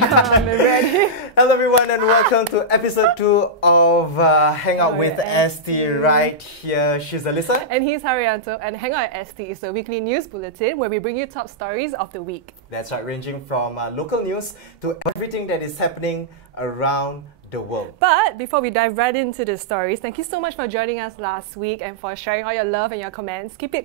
I'm ready. Hello everyone and welcome to episode 2 of Hangout with ST right here. She's Alyssa. And he's Haryanto. And Hangout at ST is a weekly news bulletin where we bring you top stories of the week. That's right, ranging from local news to everything that is happening around the world. But before we dive right into the stories, thank you so much for joining us last week and for sharing all your love and your comments. Keep it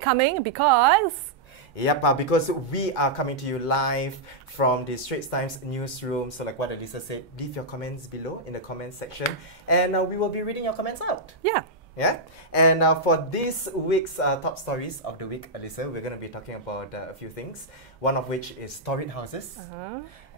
coming because... Yep, because we are coming to you live from the Straits Times newsroom. So like what Alyssa said, leave your comments below in the comments section and we will be reading your comments out. Yeah. Yeah, and for this week's top stories of the week, Alyssa, we're going to be talking about a few things. One of which is storied houses.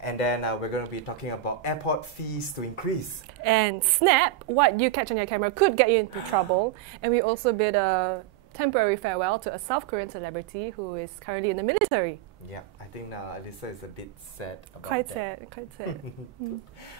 And then we're going to be talking about airport fees to increase. And snap, what you catch on your camera could get you into trouble. And we also bid a temporary farewell to a South Korean celebrity who is currently in the military. Yeah, I think Alyssa is a bit sad about quite that. Quite sad.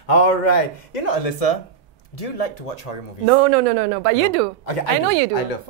All right. You know, Alyssa, do you like to watch horror movies? No. But you do. Okay, I know you do. I love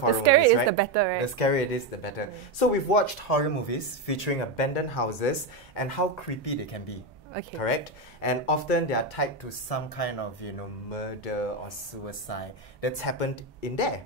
horror movies. The scarier it is, right? the better, right? The scarier it is, the better. So we've watched horror movies featuring abandoned houses and how creepy they can be. Okay. Correct? And often they are tied to some kind of, murder or suicide that's happened in there.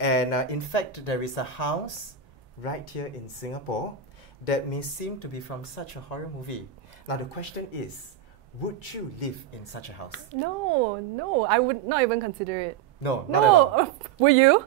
And in fact, there is a house right here in Singapore that may seem to be from such a horror movie. Now the question is, would you live in such a house? No, I would not even consider it. No, not at all. Were you?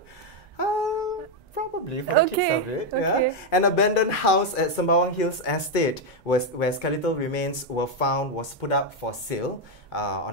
Probably for the kids of it. Okay. Yeah. An abandoned house at Sembawang Hills Estate where skeletal remains were found was put up for sale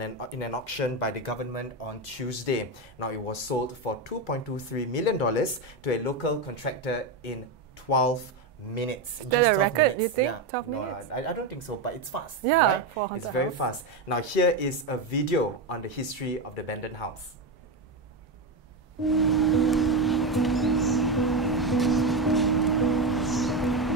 in an auction by the government on Tuesday. Now it was sold for $2.23 million to a local contractor in 12 minutes. Is that a record, do you think? Yeah. 12 minutes? No, I don't think so, but it's fast. Yeah, right? for a haunted It's very house. fast. Now here is a video on the history of the abandoned house.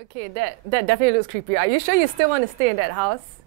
Okay, that definitely looks creepy. Are you sure you still want to stay in that house?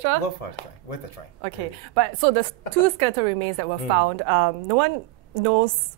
Sure? Go for a try. Worth a try. Okay, but so the two skeletal remains that were found, no one knows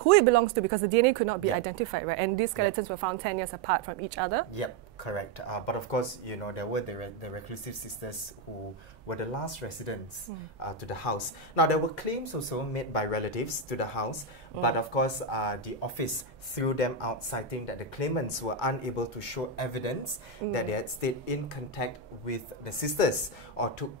who it belongs to because the DNA could not be identified, right? And these skeletons were found 10 years apart from each other. Yep, correct. But of course, there were the reclusive sisters who were the last residents to the house. Now, there were claims also made by relatives to the house, but of course, the office threw them out, citing that the claimants were unable to show evidence that they had stayed in contact with the sisters or took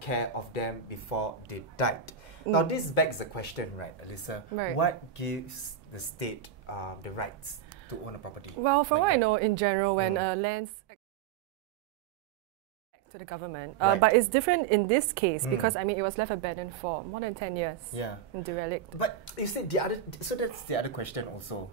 care of them before they died. Now, this begs the question, right, Alyssa? Right. What gives the state the rights to own a property? Well, from what I know, in general, when lands to the government, but it's different in this case because I mean it was left abandoned for more than 10 years. Yeah, and derelict. But you see, so that's the other question also.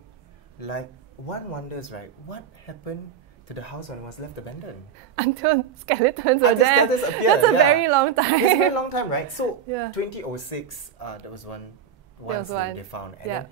Like, one wonders, right? What happened to the house when it was left abandoned? Until skeletons were there. Skeletons appeared, That's a very long time. It's a very long time, right? So, Yeah. 2006, there was one they found. And then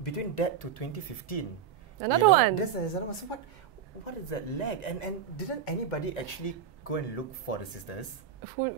between that to 2015, another one. There's another one. So what is that lag? And didn't anybody actually go and look for the sisters?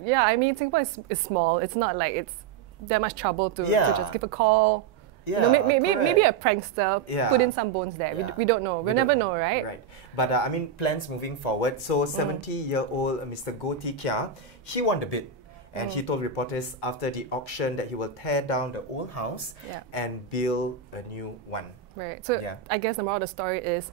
Yeah, I mean, Singapore is small. It's not like it's that much trouble to just give a call Yeah, maybe a prankster put in some bones there. Yeah. We don't know. We'll never know, right? Right. But I mean, plans moving forward. So 70-year-old Mr. Goh Tee Kia, he won the bid. And he told reporters after the auction that he will tear down the old house and build a new one. Right. So I guess the moral of the story is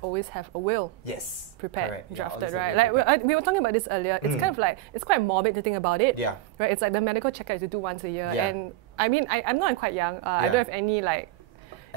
always have a will. Yes. Prepared, drafted, right? Like we were talking about this earlier. It's kind of like, it's quite morbid to think about it. Yeah. Right. It's like the medical checkup you do once a year. And I mean, I'm not quite young. I don't have any like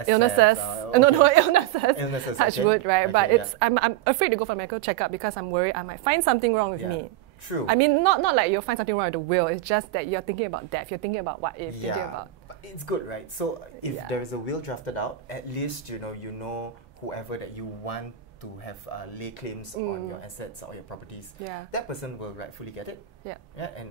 illnesses. No illnesses. Touch wood, right? But it's I'm afraid to go for a medical checkup because I'm worried I might find something wrong with me. True. I mean, not like you'll find something wrong with the will. It's just that you're thinking about death. You're thinking about what if. Thinking about. But it's good, right? So if there is a will drafted out, at least you know whoever that you want to have lay claims on your assets or your properties. Yeah. That person will rightfully get it. Yeah. Yeah, and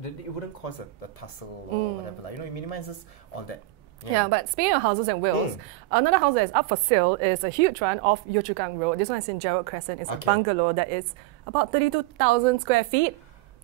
then it wouldn't cause a tussle or whatever. Like, it minimizes all that. Yeah, but speaking of houses and wills, another house that is up for sale is a huge one off Yio Chu Kang Road. This one is in Gerald Crescent. It's a bungalow that is about 32,000 square feet,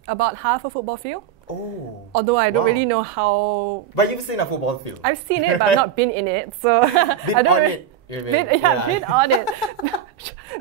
about half a football field. Oh. Although I don't really know how... But you've seen a football field. I've seen it, but I've not been in it. So I don't really... Been on it.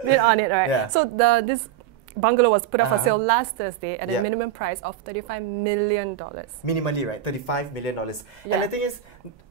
Been on it, right? Yeah. So this bungalow was put up for sale last Thursday at a minimum price of $35 million. Minimally, right? $35 million. Yeah. And the thing is,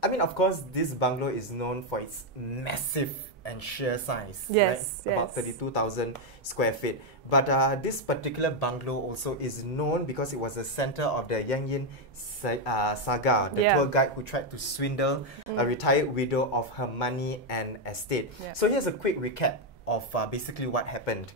I mean, of course, this bungalow is known for its massive and sheer size. Yes, right? About 32,000 square feet. But this particular bungalow also is known because it was the center of the Yang Yin saga, the tour guide who tried to swindle a retired widow of her money and estate. Yeah. So here's a quick recap of basically what happened.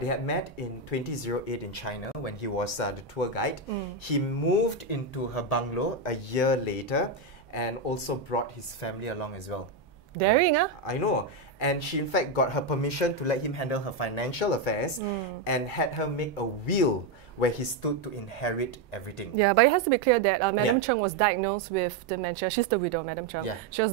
They had met in 2008 in China when he was the tour guide. He moved into her bungalow a year later and also brought his family along as well. Daring, huh? I know. And she in fact got her permission to let him handle her financial affairs and had her make a will where he stood to inherit everything. Yeah, but it has to be clear that Madam Cheng was diagnosed with dementia. She's the widow, Madam Cheng. Yeah. She was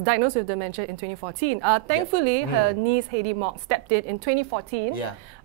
diagnosed with dementia in 2014. Thankfully, her niece, Heidi Mok, stepped in 2014,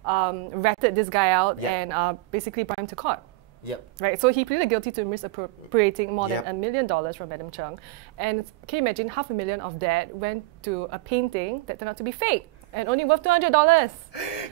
ratted this guy out and basically brought him to court. Yep. Right, so he pleaded guilty to misappropriating more than $1 million from Madam Cheng. And can you imagine, $500,000 of that went to a painting that turned out to be fake and only worth $200.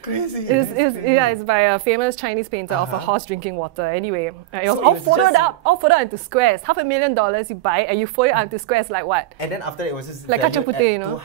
Crazy. It's by a famous Chinese painter of a horse drinking water. Anyway, it was all photoed out into squares. $500,000 you buy and you fold it out into squares like what? And then after it was just like kacang putih, you know?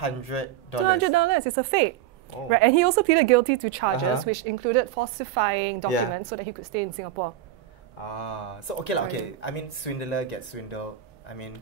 $200. It's a fake. Oh. Right, and he also pleaded guilty to charges which included falsifying documents so that he could stay in Singapore. So okay. I mean, swindler gets swindled. I mean,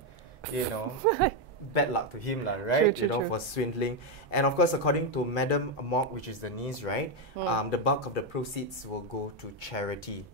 bad luck to him, right? True. For swindling. And of course, according to Madam Mok, which is the niece, right? The bulk of the proceeds will go to charity.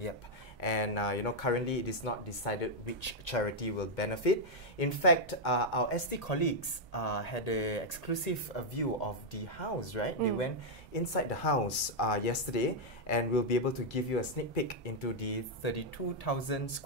Yep. And currently it is not decided which charity will benefit. In fact, our ST colleagues had an exclusive view of the house, right? They went inside the house yesterday, and we'll be able to give you a sneak peek into the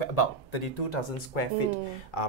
about 32,000 square feet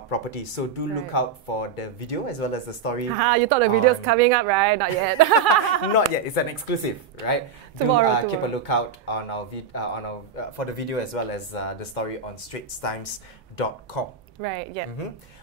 property. So do look out for the video as well as the story. You thought the video's coming up, right? Not yet. Not yet. It's an exclusive, right? Tomorrow. Keep a lookout on our for the video as well as the story on straitstimes.com. Right. Yeah.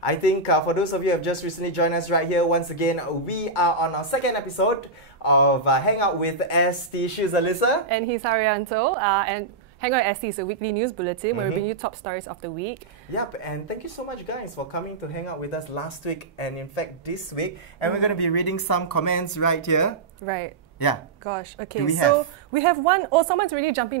I think for those of you who have just recently joined us right here, once again, we are on our second episode of Hangout with ST. She's Alyssa. And he's Haryanto. And Hangout with ST is a weekly news bulletin where we bring you top stories of the week. Yep, and thank you so much, guys, for coming to hang out with us last week and in fact this week. And we're going to be reading some comments right here. Right. Yeah. Gosh, okay. We have one. Oh, someone's really jumping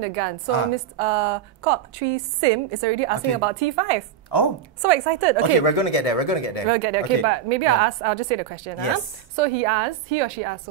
the gun. So Mr. Kok Tree Sim is already asking about T5. Oh. So excited. Okay, we're going to get there. We'll get there. Okay, but maybe I'll just say the question. Yes. So he or she asked,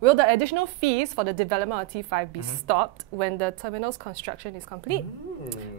will the additional fees for the development of T5 be stopped when the terminal's construction is complete?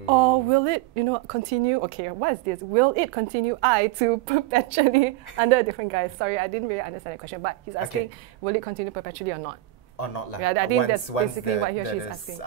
Or will it, continue? Okay, what is this? Will it continue to perpetually under a different guise? Sorry, I didn't really understand the question, but he's asking, will it continue perpetually or not? Or not, yeah, I think that's basically what he or she is asking.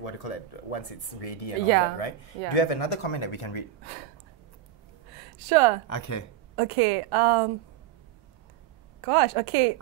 What do you call it? Once it's ready and all that, right? Yeah. Do you have another comment that we can read? Sure. Okay. Gosh, okay.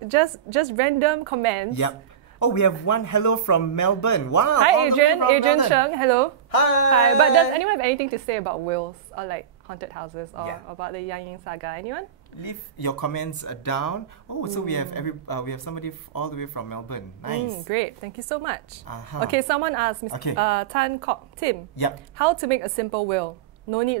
Just random comments. Yep. Oh, we have one hello from Melbourne. Wow. Hi, Adrian Cheng. Hello. Hi. But does anyone have anything to say about wills or like haunted houses or about the Yang Yin saga? Anyone? leave your comments down. Oh, so we have somebody all the way from Melbourne. Nice. Great. Thank you so much. Okay, someone asked, Mr. Tan Kok Tim, how to make a simple will? No need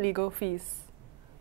legal fees.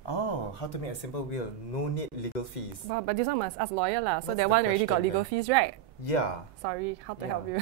Oh, how to make a simple will? No need legal fees. Wow, but this one must ask lawyer lah. So that one already got legal fees, right? Yeah. Sorry, how to help you?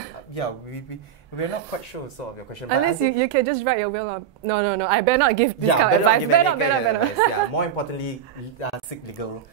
We're not quite sure sort of your question. Unless you can just write your will on. No. I better not give this kind of advice. Better. Yeah, more importantly, seek legal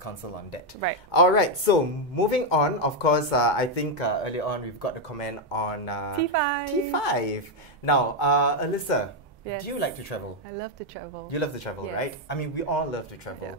counsel on that. Right. All right. So moving on, of course, I think earlier on we've got a comment on T5. T5. Now, Alyssa. Yes. Do you like to travel? I love to travel. You love to travel, yes. right? I mean, we all love to travel. Yeah.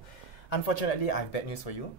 Unfortunately, I have bad news for you.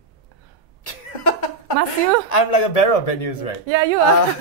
Must you? I'm like a bearer of bad news, right? Yeah, you are.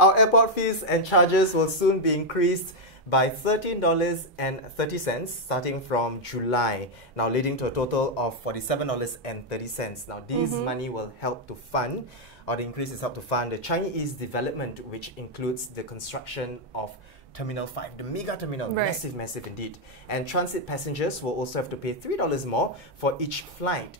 Our airport fees and charges will soon be increased by $13.30 starting from July, now leading to a total of $47.30. Now, this money will help to fund, or the increase is help to fund the Changi East development, which includes the construction of Terminal 5, the mega terminal, massive indeed. And transit passengers will also have to pay $3 more for each flight,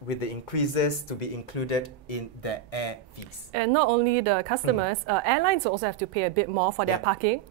with the increases to be included in the air fees. And not only the customers, airlines will also have to pay a bit more for their parking,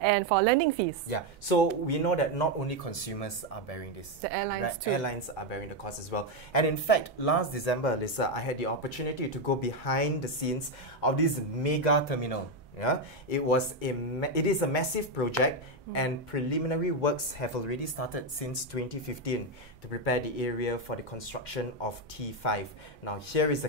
and for landing fees. Yeah, so we know that not only consumers are bearing this. The airlines too. Airlines are bearing the cost as well. And in fact, last December, Alyssa, I had the opportunity to go behind the scenes of this mega terminal. Yeah, it is a massive project, and preliminary works have already started since 2015 to prepare the area for the construction of T5. Now, here is a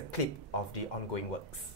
clip of the ongoing works.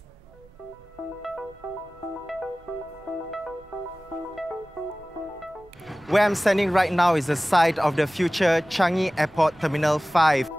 Where I'm standing right now is the site of the future Changi Airport Terminal 5.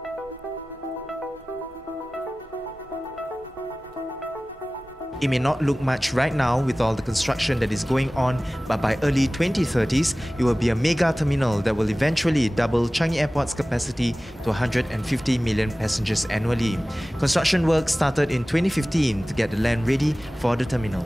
It may not look much right now with all the construction that is going on, but by early 2030s, it will be a mega terminal that will eventually double Changi Airport's capacity to 150 million passengers annually. Construction work started in 2015 to get the land ready for the terminal.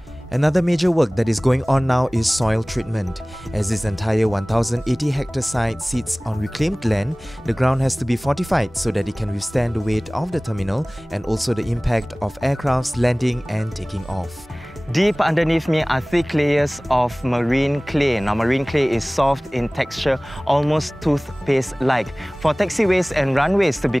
Another major work that is going on now is soil treatment. As this entire 1,080-hectare site sits on reclaimed land, the ground has to be fortified so that it can withstand the weight of the terminal and also the impact of aircrafts landing and taking off. Deep underneath me are thick layers of marine clay. Now, marine clay is soft in texture, almost toothpaste-like. For taxiways and runways to be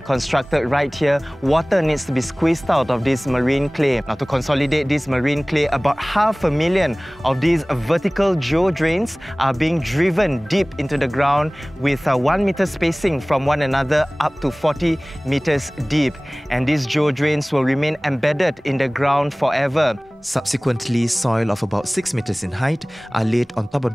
constructed right here, water needs to be squeezed out of this marine clay. Now, to consolidate this marine clay, about 500,000 of these vertical geodrains are being driven deep into the ground with 1 meter spacing from one another up to 40 meters deep. And these geodrains will remain embedded in the ground forever. Subsequently, soil of about 6 meters in height are laid on top of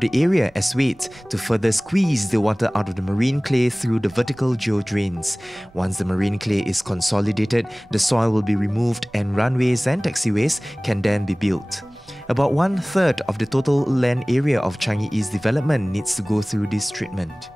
the area as weights to further squeeze the water out of the marine clay through the vertical geodrains. Once the marine clay is consolidated, the soil will be removed and runways and taxiways can then be built. About 1/3 of the total land area of Changi East development needs to go through this treatment.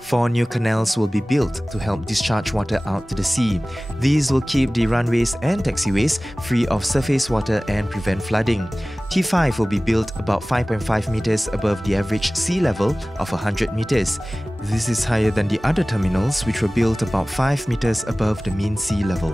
4 new canals will be built to help discharge water out to the sea. These will keep the runways and taxiways free of surface water and prevent flooding. T5 will be built about 5.5 meters above the average sea level of 100 meters. This is higher than the other terminals, which were built about 5 meters above the mean sea level.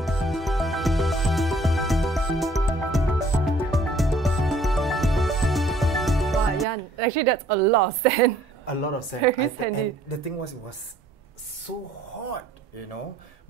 Wow, yeah, actually that's a lot of sand. A lot of sand. Very sandy. And the thing was, it was so hot,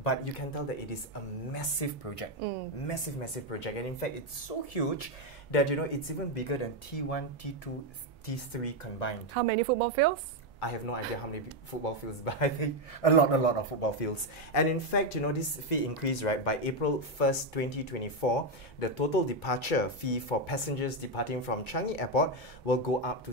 but you can tell that it is a massive project. Massive project. And in fact, it's so huge that, it's even bigger than T1, T2, T3 combined. How many football fields? I have no idea how many football fields, but I think a lot of football fields. And in fact, this fee increase, right, by April 1st, 2024, the total departure fee for passengers departing from Changi Airport will go up to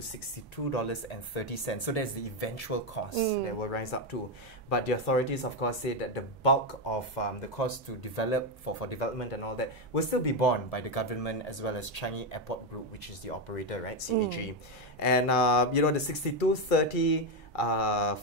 $62.30. So that's the eventual cost that will rise up to. But the authorities, of course, say that the bulk of the cost to develop, for development and all that, will still be borne by the government as well as Changi Airport Group, which is the operator, right, CAG. And, the $62.30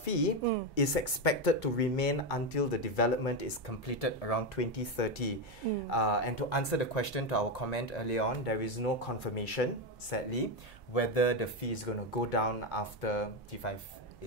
fee is expected to remain until the development is completed around 2030. And to answer the question to our comment earlier on, there is no confirmation, sadly, whether the fee is going to go down after T5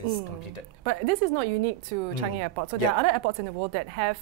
is completed. But this is not unique to Changi Airport. So there are other airports in the world that have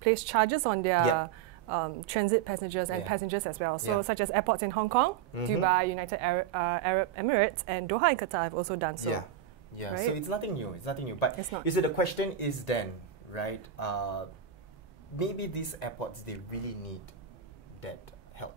placed charges on their transit passengers and passengers as well. So such as airports in Hong Kong, Dubai, United Arab Emirates, and Doha in Qatar have also done so. Yeah, right? so it's nothing new. It's nothing new. But it's not. You see, the question is then, right? Maybe these airports, they really need that help.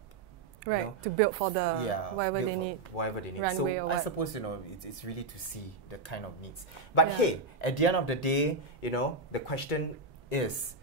Right, you know? to build for the whatever they need. Whatever they need. Runway so or I what. suppose, you know, it's really to see the kind of needs. But hey, at the end of the day, you know, the question is,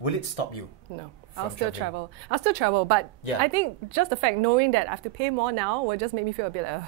will it stop you? No. I'll still travel. I'll still travel, but I think just the fact knowing that I have to pay more now will just make me feel a bit like,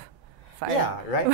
fine. Yeah, right.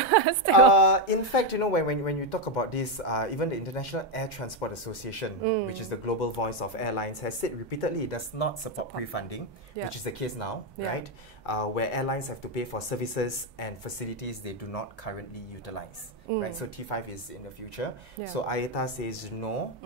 In fact, you know, when you talk about this, even the International Air Transport Association, which is the global voice of airlines, has said repeatedly it does not support pre-funding, which is the case now, right? Where airlines have to pay for services and facilities they do not currently utilize, right? So T5 is in the future. So IATA says no,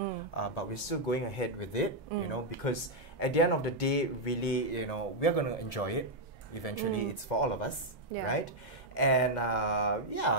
but we're still going ahead with it, you know, because at the end of the day, really, you know, we're going to enjoy it. Eventually, it's for all of us, right? And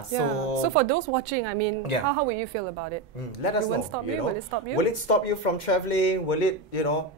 so for those watching, I mean, how will you feel about it? Let us know. Will it stop you? Will it stop you? Will it stop you from traveling? Will it, you know,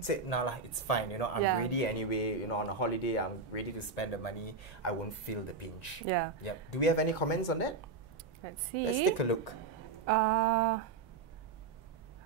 say, nah, it's fine, you know, I'm ready anyway, you know, on a holiday, I'm ready to spend the money, I won't feel the pinch. Yep. Do we have any comments on that? Let's see. Let's take a look.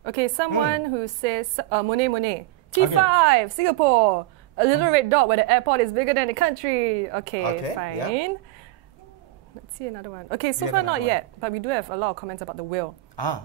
Okay, someone who says, Monet, T5, Singapore, a little red dot where the airport is bigger than the country. Okay, fine. Let's see another one. Okay, so far not yet, but we do have a lot of comments about the will.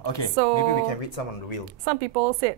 Okay. So maybe we can read some on the will. Some people said,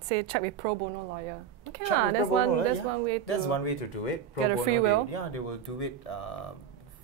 say check with pro bono lawyer. Okay, that's one way to. That's one way to do it. Get a free will. They will do it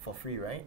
for free, right?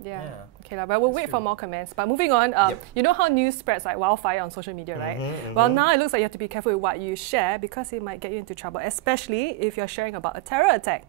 Okay, but we'll wait for more comments. But moving on, you know how news spreads like wildfire on social media, right? Well, now it looks like you have to be careful with what you share because it might get you into trouble, especially if you're sharing about a terror attack.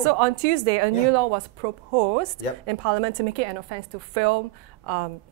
So on Tuesday, a new law was proposed in Parliament to make it an offence to film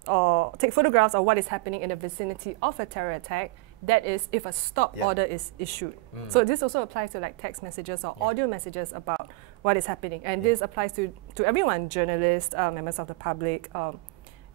or take photographs of what is happening in the vicinity of a terror attack. That is, if a stop order is issued. So this also applies to like text messages or audio messages about what is happening. And this applies to everyone, journalists, members of the public,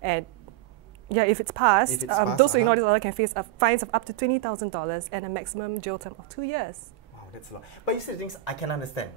and if it's passed, those who ignore this order can face fines of up to $20,000 and a maximum jail term of 2 years. Wow, that's a lot. But you see the things I can understand,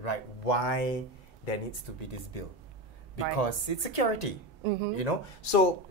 right? Why there needs to be this bill. Because it's security, you know. So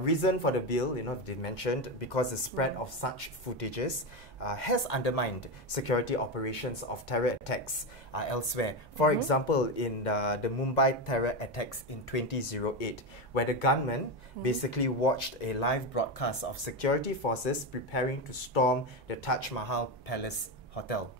reason for the bill, you know, they mentioned because the spread of such footages has undermined security operations of terror attacks elsewhere. For example, in the Mumbai terror attacks in 2008, where the gunman basically watched a live broadcast of security forces preparing to storm the Taj Mahal Palace Hotel.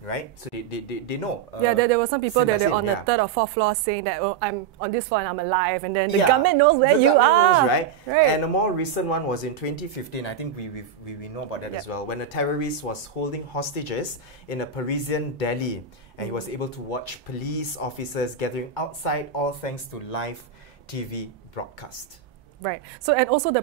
Right? So they know. There were some people that they're on the third or fourth floor saying that, oh, I'm on this floor and I'm alive. And then the government knows where you are. Knows, right? And a more recent one was in 2015. I think we know about that as well. When a terrorist was holding hostages in a Parisian deli. And he was able to watch police officers gathering outside, all thanks to live TV broadcast. Right. So, and also the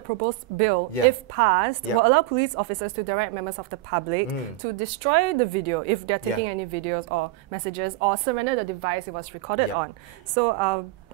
proposed bill, if passed, will allow police officers to direct members of the public to destroy the video if they're taking any videos or messages, or surrender the device it was recorded on. So,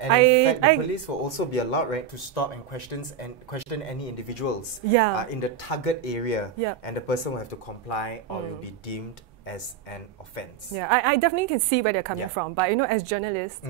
and in fact, the police will also be allowed, right, to stop and question any individuals in the target area, and the person will have to comply or will be deemed as an offence. Yeah, I definitely can see where they're coming from, but you know, as journalists,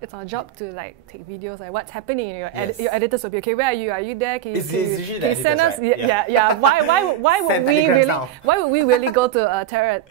it's our job to like take videos like what's happening. Your editors will be, okay, where are you? Are you there? Can you send us? Right? Why would we really go to a terror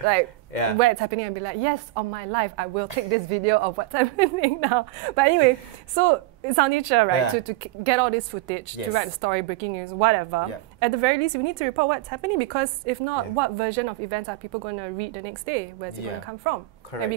where it's happening and be like, yes, on my life I will take this video of what's happening now. But anyway, so it's our nature, right, to get all this footage, to write the story, breaking news, whatever. At the very least, we need to report what's happening, because if not, what version of events are people going to read the next day? Where's it going to come from? Correct. And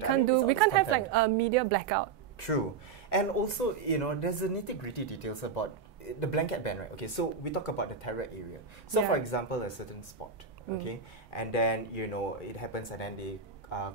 we can't have like a media blackout. True. And also, you know, there's a nitty-gritty details about the blanket ban, right? Okay, so we talk about the terror area. So for example, a certain spot, okay, and then, you know, it happens and then they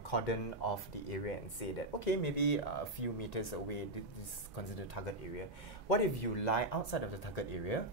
cordon off the area and say that, okay, maybe a few meters away, this is considered target area. What if you lie outside of the target area,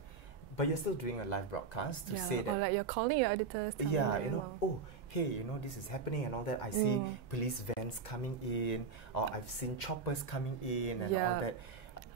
but you're still doing a live broadcast to say that. Or like you're calling your editors. Yeah, you know, oh, hey, you know, this is happening and all that. I see police vans coming in, or I've seen choppers coming in and all that.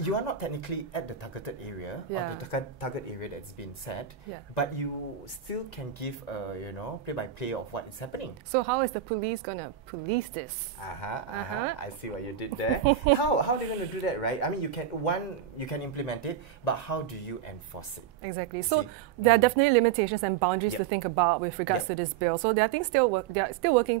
You are not technically at the targeted area, or the target area that's been set, but you still can give a, you know, play-by-play of what is happening. So how is the police going to police this? I see what you did there. How are they going to do that, right? I mean, you can implement it, but how do you enforce it? Exactly. So there are definitely limitations and boundaries to think about with regards to this bill. So there are things they are still working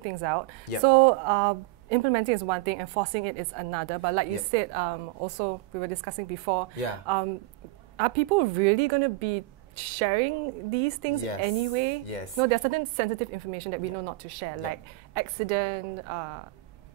things out. So implementing is one thing, enforcing it is another. But like you said, also we were discussing before, are people really going to be sharing these things anyway? No, there's certain sensitive information that we know not to share, like accident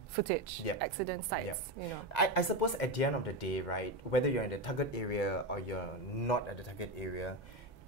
footage, accident sites, you know. I suppose at the end of the day, right, whether you're in the target area or you're not at the target area,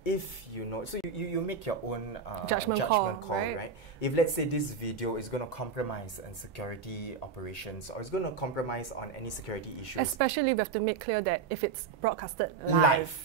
if you know, so you make your own judgment call, right? If let's say this video is going to compromise on security operations or it's going to compromise on any security issues. Especially we have to make clear that if it's broadcasted live.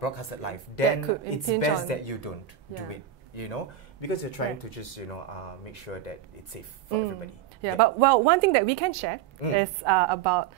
Broadcasted live, then it's best that you don't do it, you know, because you're trying to just, you know, make sure that it's safe for everybody. But well, one thing that we can share is about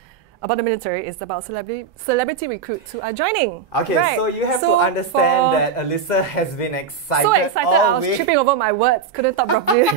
the military is about celebrity recruits who are joining. Okay, so you have to understand that Alyssa has been excited. So excited, I was tripping over my words, couldn't talk properly.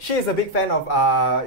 She is a big fan of,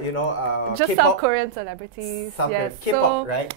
you know, just South Korean celebrities. K-pop, right?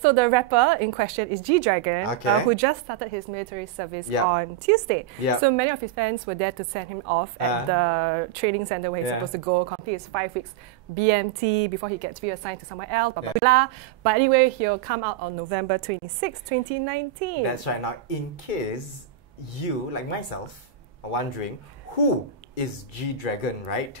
So the rapper in question is G-Dragon, who just started his military service on Tuesday. So many of his fans were there to send him off at the training center where he's supposed to go, complete his 5 weeks BMT before he gets reassigned to somewhere else, blah, blah, blah. But anyway, he'll come out on November 26, 2019. That's right. Now, in case you, like myself, are wondering, who is G-Dragon, right?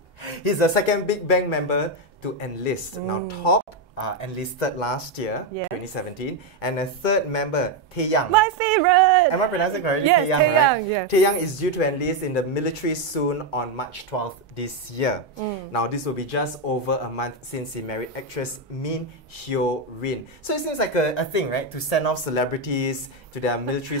He's the second Big Bang member to enlist. Now, Top enlisted last year, 2017, and a third member, Taeyang. My favorite! Am I pronouncing correctly? Yes, Taeyang, right? yes. Taeyang is due to enlist in the military soon on March 12th this year. Now, this will be just over a month since he married actress Min Hyo-rin. So it seems like a thing, right? To send off celebrities to their military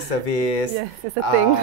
service. Yes, it's a thing.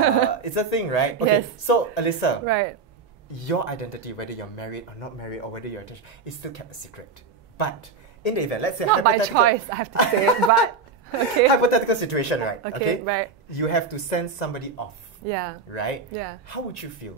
It's a thing, right? Okay, yes. So Alyssa, right. Your identity, whether you're married or not married or whether you're attached, is still kept a secret. But in the event, let's say not by choice, I have to say, but okay. Hypothetical situation, right? Okay, right. You have to send somebody off. Yeah. Right? Yeah. How would you feel?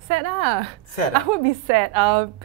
Sad. Sad. I would be sad,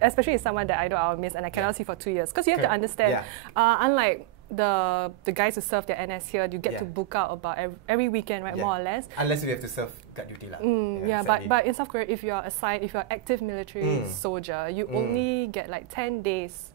especially if someone that I know I'll miss and I cannot see for 2 years. Because you have to understand, unlike the guys who serve their NS here, you get to book out about every weekend, right? More or less. Unless you have to serve guard duty. But in South Korea, if you're assigned, if you're active military soldier, you only get like 10 days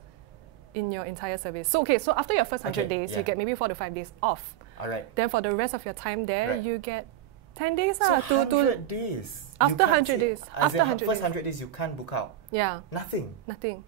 in your entire service. So so after your first 100 days, you get maybe 4 to 5 days off. All right. Then for the rest of your time there, you get 10 days. So 100 days? After 100 days. After 100 first 100 days, you can't book out? Yeah. Nothing? Nothing.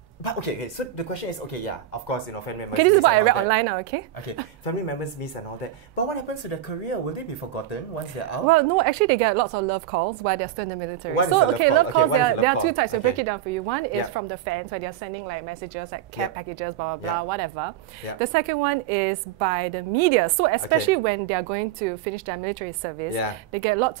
But okay, so the question is, of course, you know, family members. Okay, this is what I read online now, okay? Okay, family members miss and all that. But what happens to their career? Will they be forgotten once they're out? Well, no, actually they get lots of love calls while they're still in the military. What so, is the love calls, there are 2 types. Okay. We'll break it down for you. One is from the fans where they're sending like messages like care packages, blah, blah, blah, whatever. The second one is by the media. So, especially when they're going to finish their military service, they get lots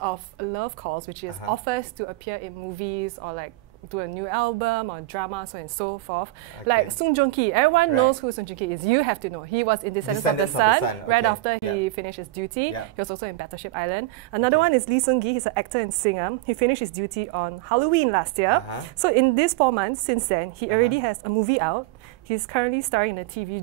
of love calls, which is offers to appear in movies or like do a new album or drama, so on and so forth. Like Sung Joong-ki, everyone knows who Sung Joong-ki is. You have to know. He was in Descendants of the Sun right after he finished his duty. He was also in Battleship Island. Another one is Lee Seung-gi. He's an actor and singer. He finished his duty on Halloween last year. So in these 4 months since then, he already has a movie out. He's currently starring in a TV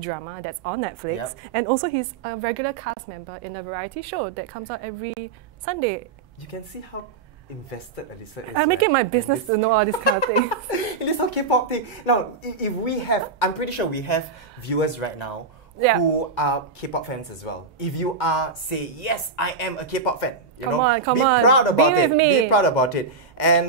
drama that's on Netflix. And also he's a regular cast member in a variety show that comes out every Sunday. You can see how invested Alyssa is. I make it my business to know all these kind of things. In this whole K-pop thing. Now, if we have, I'm pretty sure we have viewers right now who are K-pop fans as well. If you are, say, yes, I am a K-pop fan. Come on. Be proud about it. With me. Be proud about it. And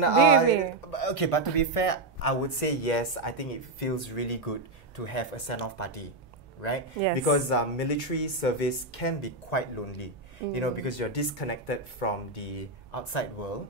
me. Okay, but to be fair, I would say yes. I think it feels really good to have a send-off party, right? Yes. Because military service can be quite lonely. You know, because you're disconnected from the outside world,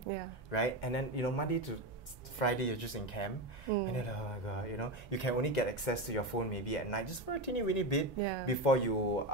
right? And then, you know, Monday to Friday, you're just in camp, and then, oh my God, you know, you can only get access to your phone maybe at night, just for a teeny weeny bit before you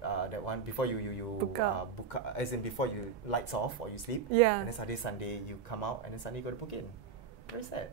that one before you book up, as in before you lights off or you sleep. Yeah. And then Saturday, Sunday you come out and then Sunday you go to book in. Very sad.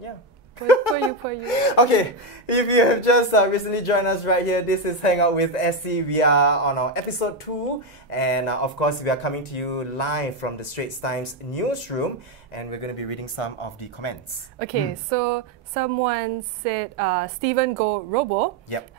Yeah. For you. Okay, if you have just recently joined us right here, this is Hangout with SC. We are on our episode 2, and of course, we are coming to you live from the Straits Times newsroom, and we're going to be reading some of the comments. Okay, so someone said, Stephen Go Robo. Yep.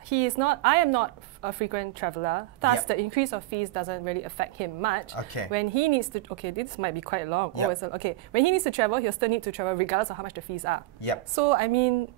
I am not a frequent traveller, thus Yep. the increase of fees doesn't really affect him much. Okay. When he needs to, this might be quite long. Yep. When he needs to travel, he'll still need to travel regardless of how much the fees are. Yep. So, I mean,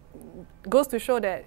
goes to show that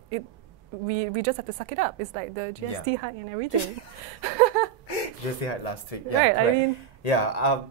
we just have to suck it up. It's like the GST hike and everything. GST hike last week. Yeah, right, correct. I mean... Yeah,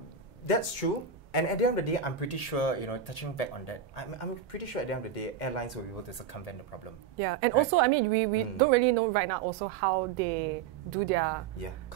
that's true. And at the end of the day, I'm pretty sure, touching back on that, I'm pretty sure at the end of the day, airlines will be able to circumvent the problem. Yeah, and also, I mean, we don't really know right now also how they do their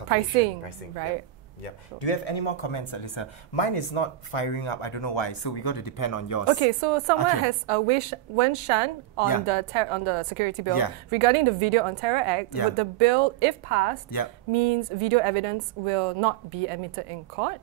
pricing, right? Yeah. So. Do you have any more comments, Alyssa? Mine is not firing up. I don't know why. So we got to depend on yours. Okay, so someone has a Wen Shan on the security bill regarding the Video on Terror Act. Would the bill, if passed, means video evidence will not be admitted in court?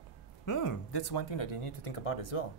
That's one thing that they need to think about as well.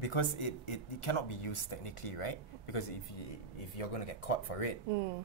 Because it cannot be used technically, right? Because if you're going to get caught for it,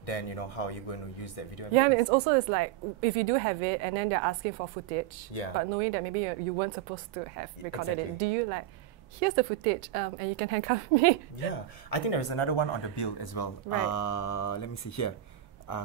then how are you going to use that video evidence? Yeah, and it's like if you do have it and then they're asking for footage, but knowing that maybe you weren't supposed to have recorded it, do you like, here's the footage and you can handcuff me? Yeah, I think there is another one on the bill as well. Right. Let me see here.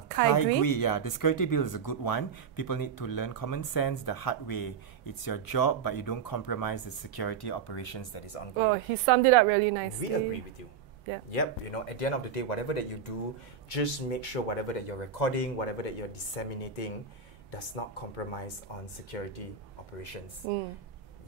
Kai Gui? Yeah, the security bill is a good one. People need to learn common sense the hard way. It's your job, but you don't compromise the security operations that is ongoing. Oh, he summed it up really nicely. We agree with you. Yeah. Yep, at the end of the day, whatever that you do, just make sure whatever that you're recording, whatever that you're disseminating, does not compromise on security operations.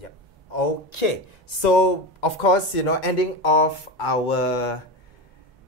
Yep. Okay, so of course, ending off our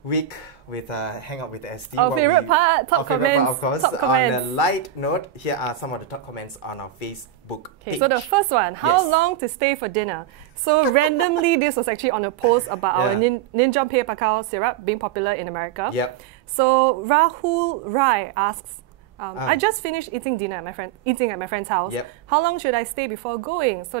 week with Hangout with ST. Our favourite part, top comments. Part, of course. Top comments. On a light note, here are some of the top comments on our Facebook page. So the first one, how long to stay for dinner? So randomly, this was actually on a post about our Ninja Pei Pacao syrup being popular in America. Yep. So Rahul Rai asks, I just finished eating dinner at my friend's house. Yep. How long should I stay before going so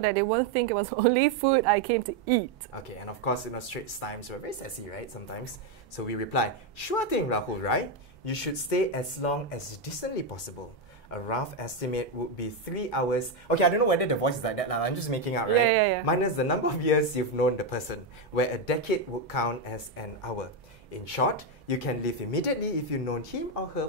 that they won't think it was only food I came to eat? Okay, and of course, Straits Times, we're very sassy, right, sometimes. So we reply, sure thing, Rahul, right? You should stay as long as decently possible. A rough estimate would be 3 hours. Okay, I don't know whether the voice is like that now. I'm just making out, right? Yeah. Minus the number of years you've known the person, where a decade would count as an hour. In short, you can leave immediately if you've known him or her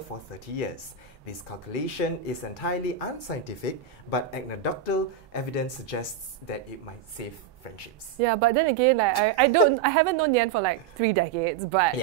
for 30 years. This calculation is entirely unscientific, but anecdotal evidence suggests that it might save friendships. Yeah, but then again, like I haven't known Yan for like 3 decades, but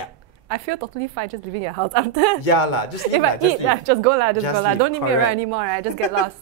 I feel totally fine just leaving your house after. Yeah lah, just leave. If I eat, just go lah, just go lah. Don't need me around anymore, right? Just get lost.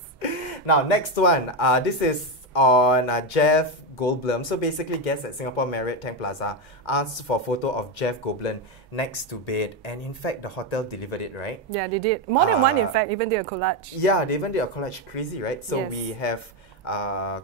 Now, next one. This is on Jeff Goldblum. So basically, guests at Singapore Marriott Tang Plaza asked for a photo of Jeff Goldblum next to bed, and in fact, the hotel delivered it, right? Yeah, they did. More than one, in fact, even did a collage. Yeah, they even did a collage. Crazy, right? So we have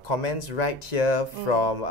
comments right here from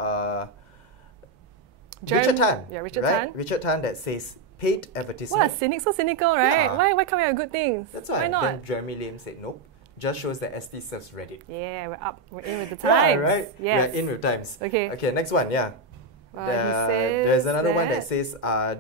Richard Tan. Yeah, Richard Tan. Richard Tan that says, paid advertisement. What, so cynical, right? Yeah. Why can't we have good things? That's why. Why not? Then Jeremy Lim said, nope. Just shows that ST serves Reddit. Yeah, we're in with the times. Yeah, right? Yes. We're in with times. Okay. Okay, next one, there's another one that says,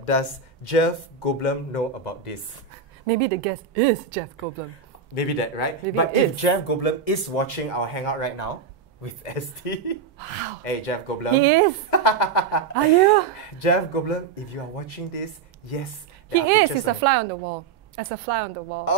does Jeff Goldblum know about this? Maybe the guest is Jeff Goldblum. Maybe that, right? Maybe but if Jeff Goldblum is watching our Hangout right now with ST, wow. Hey, Jeff Goldblum. He is? Are you? Jeff Goldblum, if you are watching this, yes. He is. He's a fly on the wall. As a fly on the wall.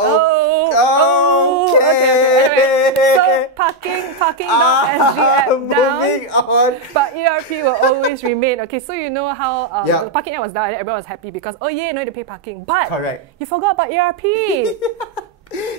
Okay. Anyway, so parking.sg app down. Moving on. But ERP will always remain. Okay, so you know how the parking app was down and everyone was happy because, no need to pay parking. But you forgot about ERP.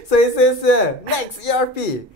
So it says here, next ERP.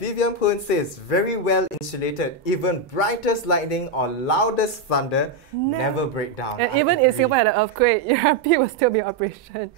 Vivian Poon says, very well insulated, even brightest lightning or loudest thunder never break down. And even if Singapore had an earthquake, ERP will still be in operation.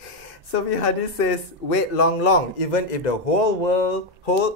Sophie Hadi says, wait long, even if the whole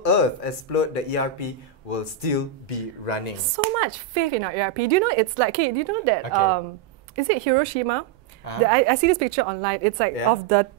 earth explode, the ERP will still be running. So much faith in our ERP. Do you know it's like, do you know that, is it Hiroshima? I see this picture online. It's like of that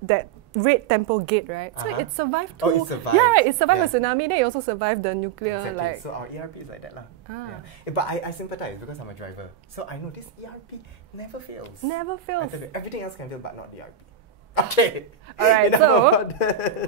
Red Temple Gate, right? So it survived too. Oh, it survived. Yeah, right. It survived the tsunami. Then it also survived the nuclear. Exactly. Like, So our ERP is like that lah. But I sympathize because I'm a driver. So I know this ERP never fails. Never fails. Everything else can fail, but not the ERP. Okay. All right. So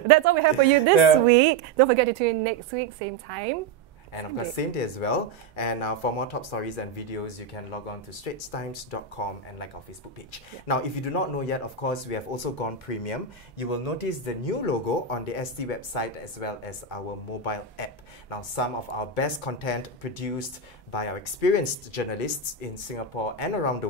that's all we have for you this week. Don't forget to tune in next week, same time. And of course, same day as well. And for more top stories and videos, you can log on to straitstimes.com and like our Facebook page. Now, if you do not know yet, of course, we have also gone premium. You will notice the new logo on the ST website as well as our mobile app. Now, some of our best content produced by our experienced journalists in Singapore and around the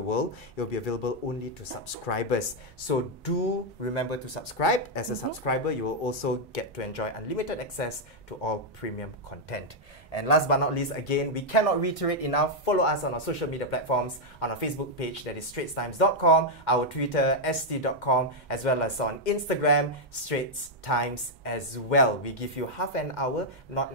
world, it will be available only to subscribers. So do remember to subscribe. As a subscriber, you will also get to enjoy unlimited access to all premium content. And last but not least, again, we cannot reiterate enough, follow us on our social media platforms, on our Facebook page, that is straitstimes.com, our Twitter, st.com, as well as on Instagram, Straits Times as well. We give you half an hour, not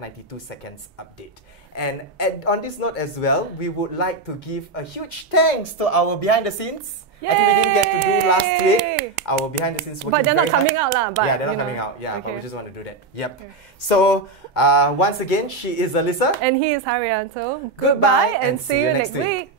92 seconds update. And on this note as well, we would like to give a huge thanks to our behind the scenes. Yay! I think we didn't get to do last week. Our behind the scenes working But they're not very coming hard. out lah. Yeah, they're not coming out. Yeah, but we just want to do that. Yep. So once again, she is Alyssa. And he is Haryanto. Goodbye and see you next week.